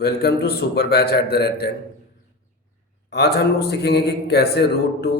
Welcome to super batch at the rate 10। आज हम लोग सीखेंगे कि कैसे रूट 2,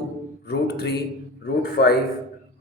रूट 3, रूट 5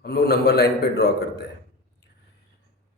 हम लोग नंबर लाइन पे ड्रॉ करते हैं।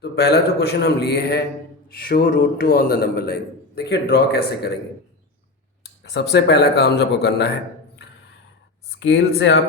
तो पहला जो क्वेश्चन हम लिए हैं, show root 2 on the number line. देखिए ड्रॉ कैसे करेंगे। सबसे पहला काम जो आपको करना है, स्केल से आप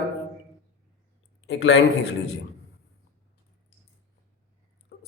एक लाइन खींच लीजिए।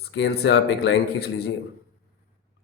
स्केल से आप एक लाइन खींच लीजिए।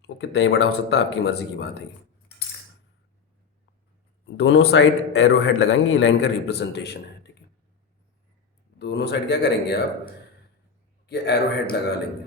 वो कितना ही बड़ा हो सकता है, आपकी मर्ज़ी की बात है। दोनों साइड एरो हेड लगाएंगे, ये लाइन का रिप्रेजेंटेशन है, ठीक है। दोनों साइड क्या करेंगे आप कि एरो हेड लगा लेंगे।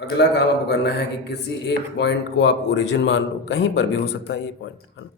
अगला काम आपको करना है कि किसी एक पॉइंट को आप ओरिजिन मान लो, कहीं पर भी हो सकता है ये पॉइंट, है ना।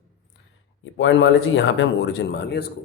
ये पॉइंट मान लीजिए, यहाँ पे हम ओरिजिन मान लिया इसको,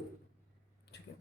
ठीक है।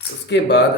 उसके बाद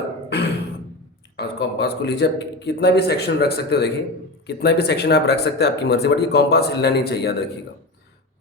आज कॉम्पास को लीजिए। आप कितना भी सेक्शन रख सकते हो, देखिए कितना भी सेक्शन आप रख सकते हैं, आपकी मर्जी, बट ये कॉम्पास हिलना नहीं चाहिए, याद रखिएगा।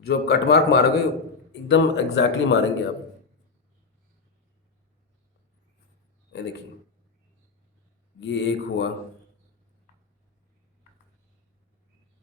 जो आप कट मार्क मारोगे एकदम एग्जैक्टली मारेंगे आप। ये देखिए, ये एक हुआ,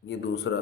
ये दूसरा,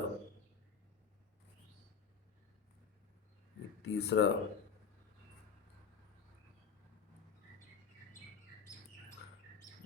ये तीसरा,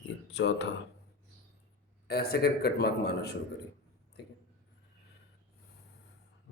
ये चौथा। ऐसे करके कट मार्क मारना शुरू करिए, ठीक है।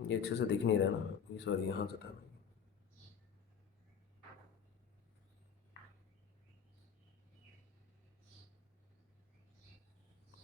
ये अच्छे से दिख नहीं रहा ना, ये सॉरी, यहाँ से था।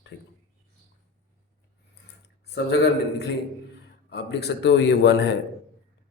ठीक, सब जगह लिख लिए। आप लिख सकते हो ये 1 है,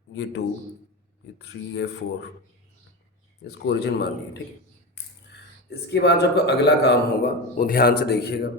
ये 2, ये 3, ये 4। इसको ओरिजिन मान लिए, ठीक है। इसके बाद जो आपका अगला काम होगा वो ध्यान से देखिएगा।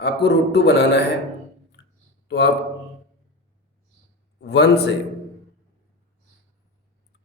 आपको रूट 2 बनाना है, तो आप 1 से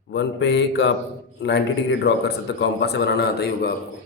1 पे एक आप 90 डिग्री ड्रॉ कर सकते हो। कॉम्पास से बनाना आता ही होगा आपको,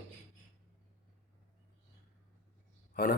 है ना।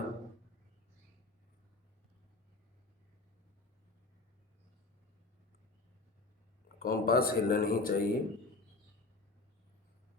कॉम्पास हिलना नहीं चाहिए,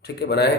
ठीक है। बनाए,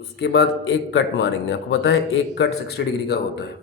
उसके बाद एक कट मारेंगे। आपको पता है एक कट 60 डिग्री का होता है।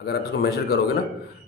अगर आप इसको मेजर करोगे ना,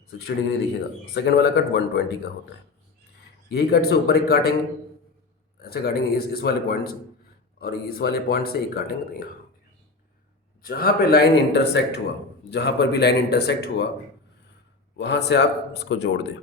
60 डिग्री दिखेगा। सेकंड वाला कट 120 का होता है। यही कट से ऊपर एक काटेंगे, ऐसे काटेंगे इस वाले पॉइंट से, और इस वाले पॉइंट से एक काटेंगे। तो यहाँ जहाँ पे लाइन इंटरसेक्ट हुआ, जहाँ पर भी लाइन इंटरसेक्ट हुआ, वहाँ से आप इसको जोड़ दें।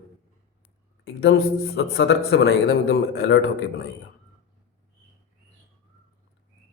एकदम सतर्क से बनाइएगा, एकदम एकदम अलर्ट होके बनाइएगा।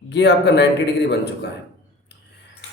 ये आपका 90 डिग्री बन चुका है।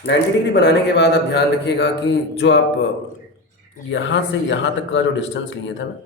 90 डिग्री बनाने के बाद आप ध्यान रखिएगा कि जो आप यहाँ से यहाँ तक का जो डिस्टेंस लिए था ना,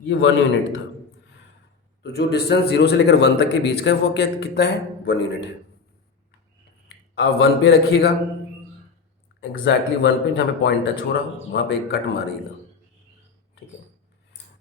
ये 1 यूनिट था। तो जो डिस्टेंस 0 से लेकर 1 तक के बीच का है, वो क्या कितना है, 1 यूनिट है। आप 1 पे रखिएगा, एग्जैक्टली 1 पे, जहाँ पे पॉइंट टच हो रहा हो वहाँ पे एक कट मारिएगा, ठीक है।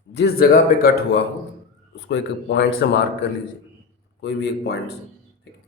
जिस जगह पे कट हुआ हो उसको एक पॉइंट से मार्क कर लीजिए, कोई भी एक पॉइंट से, ठीक है।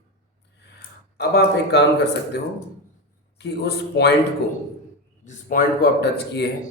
अब आप एक काम कर सकते हो कि उस पॉइंट को, जिस पॉइंट को आप टच किए हैं,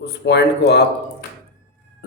उस पॉइंट को आप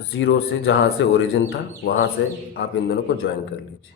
0 से, जहाँ से ओरिजिन था वहाँ से आप इन दोनों को ज्वाइन कर लीजिए।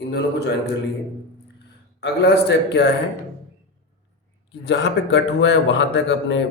इन दोनों को ज्वाइन कर लिए। अगला स्टेप क्या है कि जहाँ पे कट हुआ है वहाँ तक अपने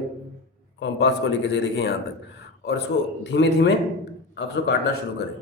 कॉम्पास को लेके जाइए, देखिए यहाँ तक, और इसको धीमे धीमे आप इसको काटना शुरू करें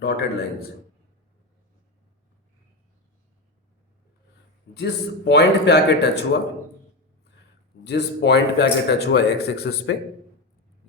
डॉटेड लाइन से। जिस पॉइंट पे आके टच हुआ, जिस पॉइंट पे आके टच हुआ एक्स एक्सिस पे,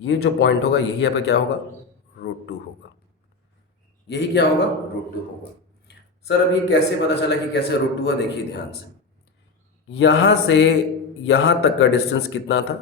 ये जो पॉइंट होगा यही आपका क्या होगा, रूट 2 होगा। यही क्या होगा, रूट 2 होगा। सर अब ये कैसे पता चला कि कैसे रूट 2 हुआ, देखिए ध्यान से। यहाँ से यहाँ तक का डिस्टेंस कितना था,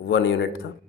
1 यूनिट था।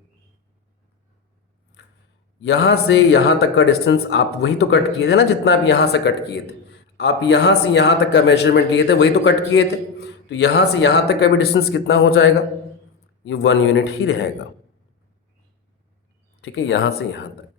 यहाँ से यहाँ तक का डिस्टेंस आप वही तो कट किए थे ना, जितना आप यहाँ से कट किए थे। आप यहाँ से यहाँ तक का मेजरमेंट लिए थे, वही तो कट किए थे। तो यहाँ से यहाँ तक का भी डिस्टेंस कितना हो जाएगा, ये 1 यूनिट ही रहेगा, ठीक है। यहाँ से यहाँ तक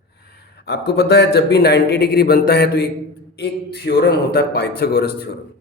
आपको पता है, जब भी 90 डिग्री बनता है तो एक थ्योरम होता है, पाइथागोरस थ्योरम।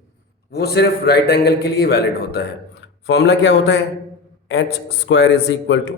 वो सिर्फ राइट एंगल के लिए वैलिड होता है। फॉर्मूला क्या होता है, h square is equal to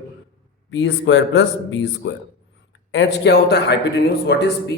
p square plus b square. H क्या होता है, hypotenuse. What is p,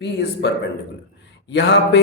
p is perpendicular. यहाँ पे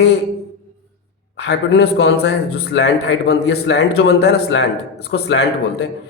हाइपोटेन्यूज कौन सा है? जो स्लैंट हाइट बनती है, स्लैंट जो बनता है ना, स्लैंट, इसको स्लैंट बोलते हैं।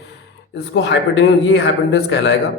इसको हाइपोटेन्यूज, ये हाइपोटेन्यूज कहलाएगा।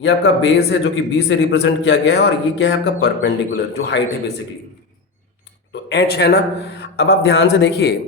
ये आपका बेस है जो कि बी से रिप्रेजेंट किया गया है, और ये क्या है आपका परपेंडिकुलर, जो हाइट है बेसिकली। तो एच है ना। अब आप ध्यान से देखिए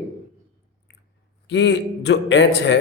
कि जो एच है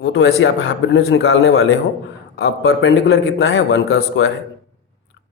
वो तो ऐसे ही आप हाइपोटेन्यूज निकालने वाले हो। आप परपेंडिकुलर कितना है? 1 का स्क्वायर है।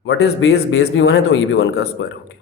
What is base? बेस भी 1 है, तो ये भी 1 का स्क्वायर हो गया।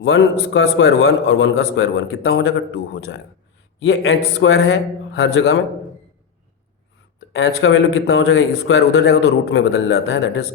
1 का स्क्वायर 1 और 1 का स्क्वायर 1, कितना हो जाएगा? 2 हो जाएगा। ये एच स्क्वायर है हर जगह में, तो एच का वैल्यू कितना हो जाएगा? स्क्वायर उधर जाएगा तो रूट में बदल जाता है, दैट इज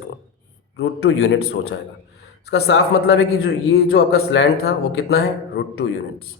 √2 यूनिट्स हो जाएगा। इसका साफ मतलब है कि जो ये जो आपका स्लैंट था वो कितना है? √2 यूनिट्स।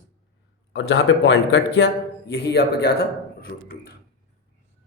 और जहाँ पे पॉइंट कट किया, यही आपका क्या था? √2 था।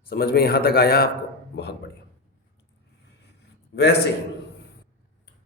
समझ में यहाँ तक आया आपको? बहुत बढ़िया। वैसे ही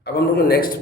अब हम लोग next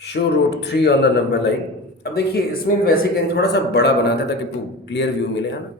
show √3 on the number line. अब देखिए इसमें भी वैसे कहीं थोड़ा सा बड़ा बनाते हैं ताकि क्लियर व्यू मिले, है ना।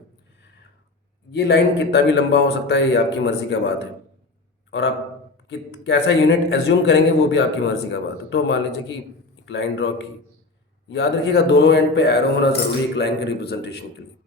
ये लाइन कितना भी लंबा हो सकता है, ये आपकी मर्ज़ी का बात है। और आप कैसा यूनिट एज्यूम करेंगे वो भी आपकी मर्ज़ी का बात है। तो मान लीजिए कि एक लाइन ड्रॉ की, याद रखिएगा दोनों एंड पे एरो होना ज़रूरी है एक लाइन के रिप्रेजेंटेशन के लिए।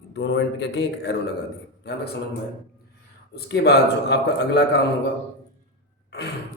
दोनों एंड पे क्या किया? एक एरो लगा दिया। यहाँ तक समझ में आया? उसके बाद जो आपका अगला काम होगा,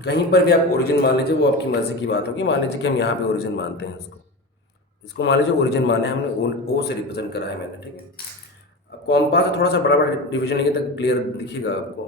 कहीं पर भी आप ओरिजिन मान लीजिए, वो आपकी मर्ज़ी की बात होगी। मान लीजिए कि हम यहाँ पे ओरिजिन मानते हैं इसको, इसको मान लीजिए ओरिजिन माने हमने, ओ से रिप्रेजेंट करा है मैंने, ठीक है। अब कॉम्पास से थोड़ा सा बड़ा बड़ा डिवीजन लेंगे तक क्लियर दिखेगा आपको।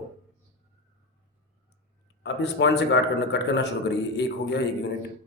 आप इस पॉइंट से कट करना शुरू करिए। एक हो गया, एक यूनिट,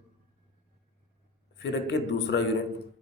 फिर रख के दूसरा यूनिट,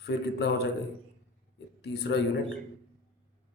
फिर कितना हो जाएगा? ये तीसरा यूनिट।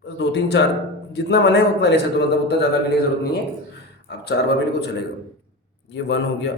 बस 2 3 4 जितना बने उतना ले सकते हो, मतलब उतना ज़्यादा लेने की जरूरत नहीं है। आप 4 बार भी लिखो चलेगा। ये 1 हो गया,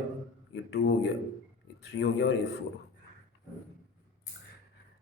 ये 2 हो गया, ये 3 हो गया और ये 4।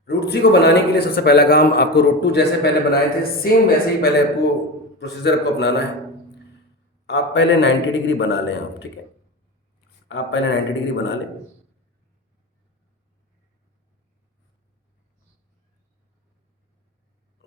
√3 को बनाने के लिए सबसे पहला काम, आपको √2 जैसे पहले बनाए थे सेम वैसे ही पहले आपको प्रोसीजर आपको अपनाना है। आप पहले 90 डिग्री बना लें आप, ठीक है। आप पहले 90 डिग्री बना लें।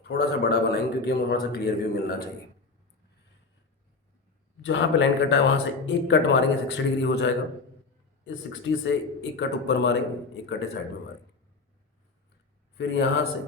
थोड़ा सा बड़ा बनाएंगे क्योंकि हमें थोड़ा सा क्लियर व्यू मिलना चाहिए। जहाँ पे लाइन कटा है वहाँ से एक कट मारेंगे, 60 डिग्री हो जाएगा। इस 60 से एक कट ऊपर मारेंगे, एक कट इस साइड में मारेंगे, फिर यहाँ से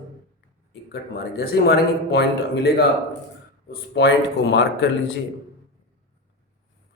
एक कट मारेंगे। जैसे ही मारेंगे एक पॉइंट मिलेगा, उस पॉइंट को मार्क कर लीजिए,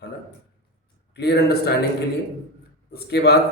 है ना, क्लियर अंडरस्टैंडिंग के लिए। उसके बाद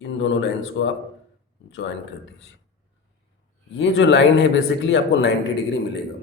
इन दोनों लाइंस को आप ज्वाइन कर दीजिए। ये जो लाइन है बेसिकली आपको 90 डिग्री मिलेगा,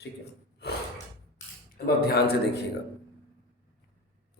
ठीक है। अब आप ध्यान से देखिएगा,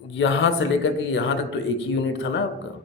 यहाँ से लेकर के यहाँ तक तो एक ही यूनिट था ना आपका,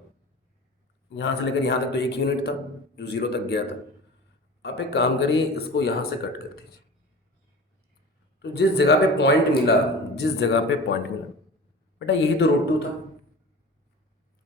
यहाँ से लेकर यहाँ तक तो एक ही यूनिट था जो 0 तक गया था। आप एक काम करिए, इसको यहाँ से कट कर दीजिए। तो जिस जगह पे पॉइंट मिला, जिस जगह पे पॉइंट मिला, बेटा यही तो √2 था।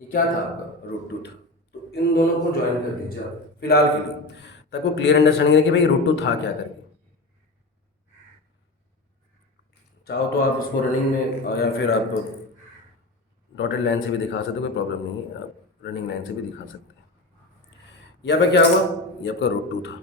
ये क्या था आपका? √2 था। तो इन दोनों को ज्वाइन कर दीजिए आप फिलहाल के लिए, ताकि आपको क्लियर अंडरस्टैंडिंग है कि भाई √2 था क्या करके। चाहो तो आप इसको रनिंग में या फिर आप डॉटेड लाइन से भी दिखा सकते हो, कोई प्रॉब्लम नहीं है। आप रनिंग लाइन से भी दिखा सकते हैं। यहाँ पे क्या हुआ? ये आपका √2 था।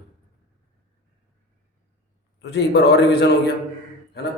तो जी एक बार और रिवीजन हो गया, है ना।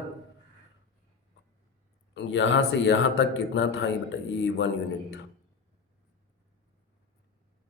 यहाँ से यहाँ तक कितना था ये बेटा? ये 1 यूनिट था।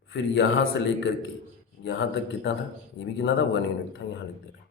फिर यहाँ से लेकर के यहाँ तक कितना था? ये भी कितना था? 1 यूनिट था। यहाँ लिख दे रहे हैं,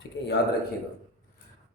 ठीक है, याद रखिएगा।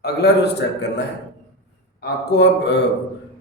अगला जो स्टेप करना है आपको, अब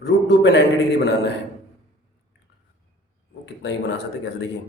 √2 पे 90 डिग्री बनाना है। वो कितना ही बना सकते, कैसे देखिए,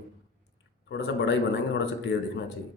थोड़ा सा बड़ा ही बनाएंगे, थोड़ा सा क्लियर दिखना चाहिए।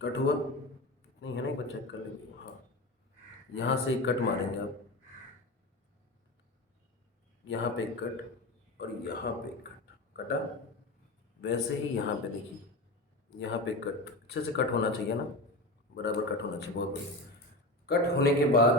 कट हुआ नहीं है ना? एक बार चेक कर लीजिए। हाँ, यहाँ से एक कट मारेंगे आप, यहाँ पे एक कट और यहाँ पे एक कट, कटा। वैसे ही यहाँ पे देखिए, यहाँ पे कट, अच्छे से कट होना चाहिए ना, बराबर कट होना चाहिए, बहुत बढ़िया। कट होने के बाद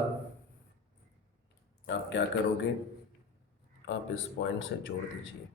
आप क्या करोगे? आप इस पॉइंट से जोड़ दीजिए।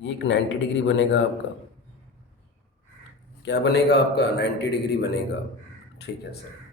ये एक 90 डिग्री बनेगा आपका। क्या बनेगा आपका? 90 डिग्री बनेगा, ठीक है सर।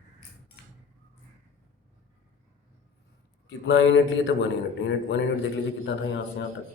कितना यूनिट लिए थे? 1 यूनिट। 1 यूनिट देख लीजिए कितना था, यहाँ से यहाँ तक,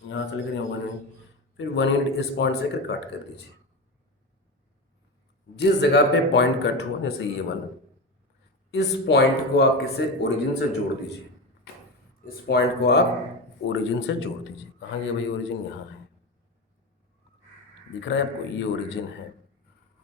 यहाँ से लेकर यहाँ 1 यूनिट। फिर 1 यूनिट इस पॉइंट से लेकर कट कर दीजिए। जिस जगह पे पॉइंट कट हुआ, जैसे ये वाला, इस पॉइंट को आप किससे, ओरिजिन से जोड़ दीजिए। इस पॉइंट को आप ओरिजिन से जोड़ दीजिए। कहाँ ये भाई ओरिजिन, यहाँ है, दिख रहा है आपको, ये ओरिजिन है,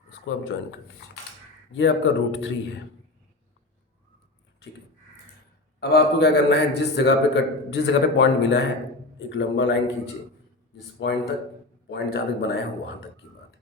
इसको आप ज्वाइन कर दीजिए। ये आपका √3 है, ठीक है। अब आपको क्या करना है, जिस जगह पे पॉइंट मिला है, एक लंबा लाइन खींचिए जिस पॉइंट तक, पॉइंट जहाँ तक बनाया हो वहाँ तक की बात है।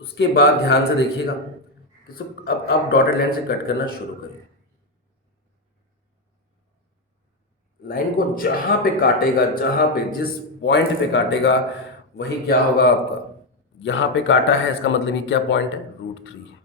उसके बाद ध्यान से देखिएगा, अब आप डॉटेड लाइन से कट करना शुरू करिए। लाइन को जहाँ पे काटेगा, जहाँ पे जिस पॉइंट पे काटेगा वही क्या होगा आपका, यहाँ पे काटा है, इसका मतलब ये क्या पॉइंट है, √3 है।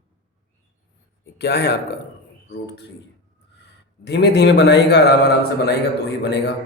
ये क्या है आपका, √3 है। धीमे धीमे बनाइएगा, आराम आराम से बनाइएगा तो ही बनेगा,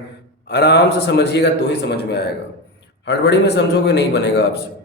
आराम से समझिएगा तो ही समझ में आएगा। हड़बड़ी में समझोगे नहीं बनेगा आपसे।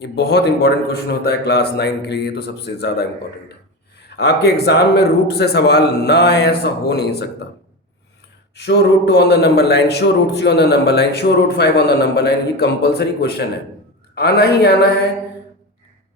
ये बहुत इंपॉर्टेंट क्वेश्चन होता है क्लास 9 के लिए, तो सबसे ज़्यादा इंपॉर्टेंट है। आपके एग्जाम में रूट से सवाल ना आए ऐसा हो नहीं सकता। Show √2 on the number line, show √3 on the number line, show √5 on the number line, ये कंपलसरी क्वेश्चन है, आना ही आना है।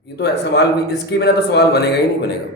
ये तो सवाल भी, इसके बिना तो सवाल बनेगा ही नहीं बनेगा।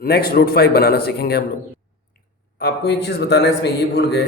नेक्स्ट √5 बनाना सीखेंगे हम लोग। आपको एक चीज़ बताना है, इसमें ये भूल गए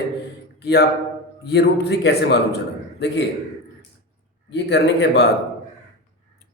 कि आप ये √3 कैसे मालूम चला। देखिए, ये करने के बाद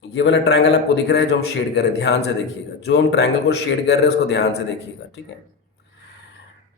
ये वाला ट्रायंगल आपको दिख रहा है जो हम शेड कर रहे हैं, ध्यान से देखिएगा, जो हम ट्रायंगल को शेड कर रहे हैं उसको ध्यान से देखिएगा, ठीक है।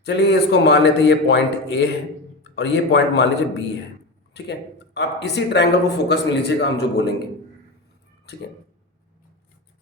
चलिए इसको मान लेते हैं ये पॉइंट ए है और ये पॉइंट मान लीजिए बी है, ठीक है। आप इसी ट्रायंगल को फोकस में लीजिएगा, हम जो बोलेंगे, ठीक है।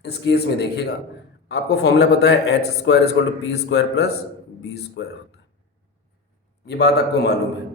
इस केस में देखिएगा, आपको फॉर्मूला पता है h² = p² + b² होता है, ये बात आपको मालूम है।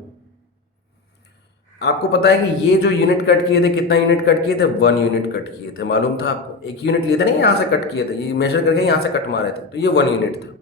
आपको पता है कि ये जो यूनिट कट किए थे, कितना यूनिट कट किए थे, 1 यूनिट कट किए थे, मालूम था आपको। एक यूनिट लिए थे नहीं, यहाँ से कट किए थे, ये मेजर करके यहाँ से कट मारे थे, तो ये 1 यूनिट था,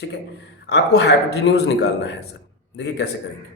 ठीक है। आपको हाइपोटेन्यूज निकालना है सर, देखिए कैसे करेंगे।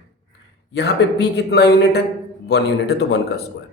यहाँ पे p कितना यूनिट है, 1 यूनिट है, तो 1 का स्क्वायर,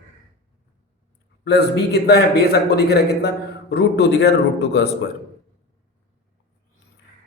प्लस b कितना है, बेस आपको दिख रहा है कितना, √2 दिख रहा है, तो √2 का स्क्वायर।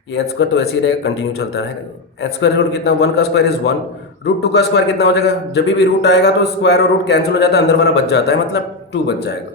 ये h² तो ऐसे ही रहेगा, कंटिन्यू चलता रहेगा। h² कितना, 1 का स्क्वायर इज 1, √2 का स्क्वायर कितना हो जाएगा, जब भी रूट आएगा तो स्क्वायर और रूट कैंसिल हो जाता है, अंदर वाला बच जाता है, मतलब 2 बच जाएगा।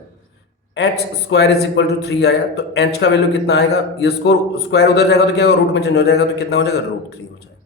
h² = 3 आया, तो h का वैल्यू कितना आएगा, ये स्क्वायर उधर जाएगा तो क्या होगा, रूट में चेंज हो जाएगा, तो कितना हो जाएगा, √3 हो जाएगा।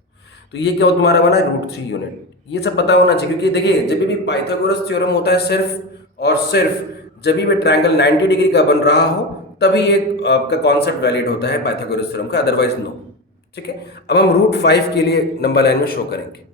तो ये क्या तुम्हारा बना है, √3 यूनिट। ये सब पता होना चाहिए, क्योंकि देखिए जब भी पाइथागोरस थ्योरम होता है सिर्फ और सिर्फ जब भी ट्रायंगल 90 डिग्री का बन रहा हो तभी एक आपका कॉन्सेप्ट वैलिड होता है पाइथागोरस थ्योरम का, अदरवाइज नो, ठीक है। अब हम √5 के लिए नंबर लाइन में शो करेंगे,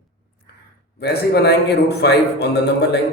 वैसे ही बनाएंगे √5 ऑन द नंबर लाइन।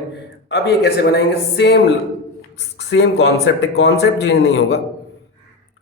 अब ये कैसे बनाएंगे, सेम कॉन्सेप्ट है, कॉन्सेप्ट चेंज नहीं होगा,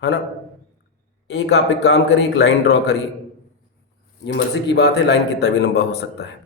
है ना। आप एक काम करिए, एक लाइन ड्रॉ करिए, ये मर्जी की बात है, लाइन कितना भी लंबा हो सकता है।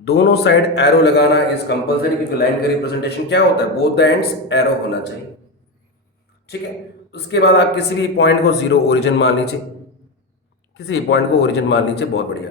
दोनों साइड एरो लगाना इज कंपलसरी, क्योंकि लाइन का रिप्रेजेंटेशन क्या होता है, बोथ द एंड्स एरो होना चाहिए, ठीक है। उसके बाद आप किसी भी पॉइंट को 0 ओरिजिन मान लीजिए, किसी भी पॉइंट को ओरिजिन मान लीजिए, बहुत बढ़िया।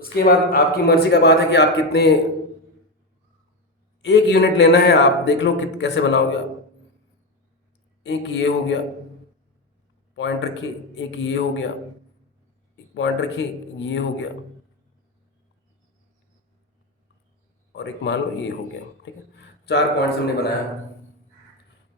उसके बाद आपकी मर्जी का बात है कि आप कितने, एक यूनिट लेना है, आप देख लो कैसे बनाओगे आप। एक ये हो गया, पॉइंट रखिए, एक ये हो गया, एक पॉइंट रखिए, ये हो गया, और एक मान लो ये हो गया, ठीक है। 4 पॉइंट्स हमने बनाया।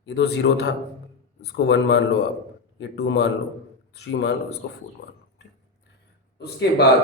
ये तो 0 था, इसको 1 मान लो आप, ये 2 मान लो, 3 मान लो, इसको 4 मान लो, ठीक। उसके बाद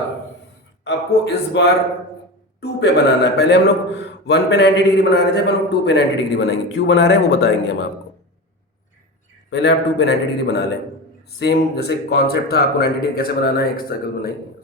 आपको इस बार 2 पे बनाना है। पहले हम लोग 1 पे 90 डिग्री बना रहे थे, हम लोग 2 पे 90 डिग्री बनाएंगे। क्यों बना रहे हैं वो बताएंगे हम आपको। पहले आप 2 पे 90 डिग्री बना लें, सेम जैसे कॉन्सेप्ट था, आपको 90 डिग्री कैसे बनाना है, एक सर्कल बनाइए,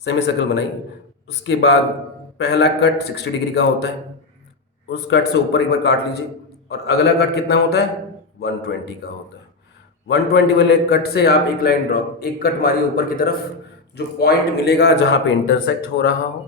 सेमी सर्कल बनाइए। उसके बाद पहला कट 60 डिग्री का होता है, उस कट से ऊपर एक बार काट लीजिए, और अगला कट कितना होता है, 120 का होता है। 120 वाले कट से आप एक लाइन ड्रॉप, एक कट मारिए ऊपर की तरफ, जो पॉइंट मिलेगा जहाँ पे इंटरसेक्ट हो रहा हो,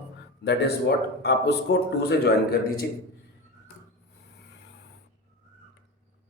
दैट इज व्हाट, आप उसको 2 से ज्वाइन कर दीजिए,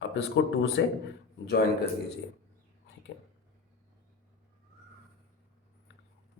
आप इसको 2 से ज्वाइन कर दीजिए, ठीक है।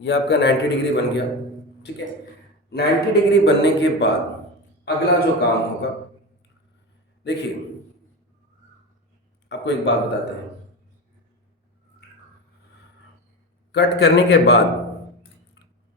ये आपका 90 डिग्री बन गया, ठीक है। 90 डिग्री बनने के बाद अगला जो काम होगा, देखिए आपको एक बात बताते हैं, कट करने के बाद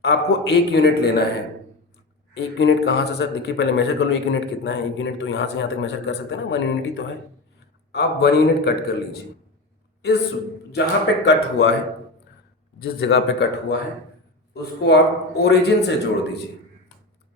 आपको 1 यूनिट लेना है। 1 यूनिट कहाँ से सर, देखिए पहले मेजर कर लो 1 यूनिट कितना है। 1 यूनिट तो यहाँ से यहाँ तक मेजर कर सकते हैं ना, 1 यूनिट ही तो है। आप 1 यूनिट कट कर लीजिए, इस जहाँ पे कट हुआ है, जिस जगह पे कट हुआ है उसको आप ओरिजिन से जोड़ दीजिए।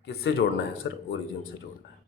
किससे जोड़ना है सर? ओरिजिन से जोड़ना है।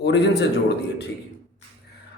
ओरिजिन से जोड़ दिए, ठीक है।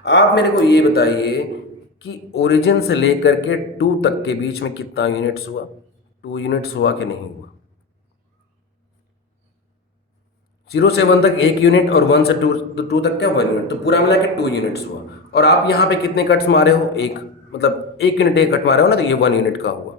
आप मेरे को ये बताइए कि ओरिजिन से लेकर के 2 तक के बीच में कितना यूनिट्स हुआ? 2 यूनिट्स हुआ कि नहीं हुआ? 0 से 1 तक 1 यूनिट और 1 से 2 तक क्या 1 यूनिट, तो पूरा मिला के 2 यूनिट्स हुआ। और आप यहाँ पे कितने कट्स मारे हो? एक, मतलब 1 यूनिट 1 कट मारे हो ना, तो ये 1 यूनिट का हुआ।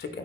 ठीक है।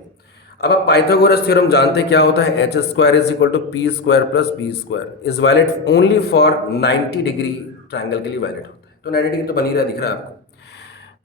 अब आप पाइथागोरस थ्योरम जानते क्या होता है? H square is equal to p square plus b square is valid only for 90 degree triangle के लिए वैलिड होता है। तो 90 डिग्री तो बन ही रहा, दिख रहा है आपको।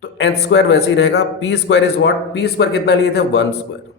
तो एच स्क्वायर वैसे ही रहेगा। P square is what? P square कितना लिए थे? 1 स्क्वायर।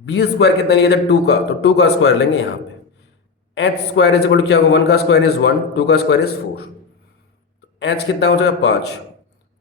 बी स्क्वायर कितना लिए थे? 2 का, तो 2 का स्क्वायर लेंगे यहाँ पे। H square is equal to क्या होगा? 1 का स्क्वायर इज 1, 2 का स्क्वायर इज 4। तो एच कितना हो जाएगा? 5।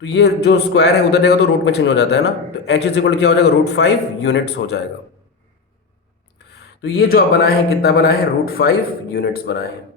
तो ये जो स्क्वायर है उधर जाएगा तो रूट में चेंज हो जाता है ना, तो एच इज इक्वल टू क्या हो जाएगा? √5 यूनिट्स हो जाएगा। तो ये जो आप बनाए हैं कितना बनाए हैं? √5 यूनिट्स बनाए हैं।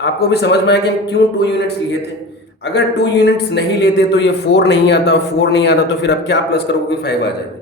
आपको भी समझ में आया कि हम क्यों 2 यूनिट्स लिए थे। अगर 2 यूनिट्स नहीं लेते तो ये 4 नहीं आता, 4 नहीं आता तो फिर आप क्या प्लस करोगे? 5 आ जाएगा।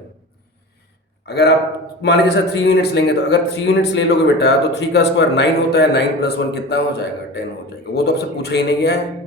अगर आप मान लीजिए सर 3 यूनिट्स लेंगे, तो अगर 3 यूनिट्स ले लोगे बेटा तो 3 का स्क्वायर 9 होता है, 9 + 1 कितना हो जाएगा? 10 हो जाएगा। वो तो आपसे पूछा ही नहीं गया है।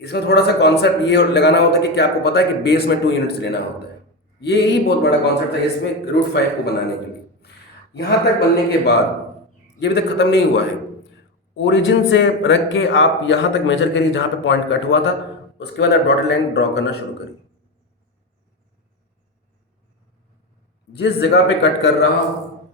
इसमें थोड़ा सा कॉन्सेप्ट ये लगाना होता है कि क्या आपको पता है कि बेस में 2 यूनिट्स लेना होता है। ये ही बहुत बड़ा कॉन्सेप्ट है इसमें √5 को बनाने के लिए। यहाँ तक बनने के बाद ये भी तक खत्म नहीं हुआ है। ओरिजिन से रख के आप यहाँ तक मेजर करिए जहाँ पे पॉइंट कट हुआ था, उसके बाद आप डॉटेड लाइन ड्रॉ करना शुरू करिए। जिस जगह पे कट कर रहा हो,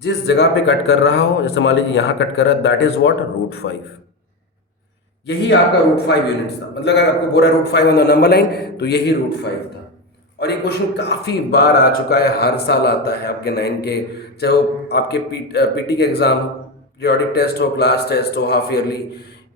जिस जगह पे कट कर रहा हो, जैसे मान लीजिए यहाँ कट कर रहा है, दैट इज व्हाट? √5। यही आपका √5 यूनिट्स था। मतलब अगर आपको बोला √5 ऑन द नंबर लाइन, तो यही √5 था। और ये क्वेश्चन काफ़ी बार आ चुका है, हर साल आता है आपके 9 के, चाहे वो आपके पीटी के एग्ज़ाम हो, पीरियोडिक टेस्ट हो, क्लास टेस्ट हो, हाफ ईयरली,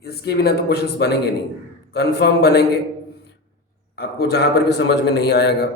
इसके बिना तो क्वेश्चंस बनेंगे नहीं, कंफर्म बनेंगे। आपको जहाँ पर भी समझ में नहीं आएगा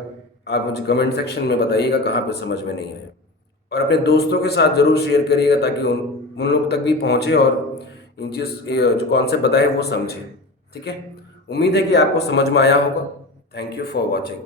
आप मुझे कमेंट सेक्शन में बताइएगा कहाँ पे समझ में नहीं आया, और अपने दोस्तों के साथ ज़रूर शेयर करिएगा ताकि उन लोग तक भी पहुँचे और इन चीज़ जो कॉन्सेप्ट बताए वो समझे। ठीक है, उम्मीद है कि आपको समझ में आया होगा। Thank you for watching.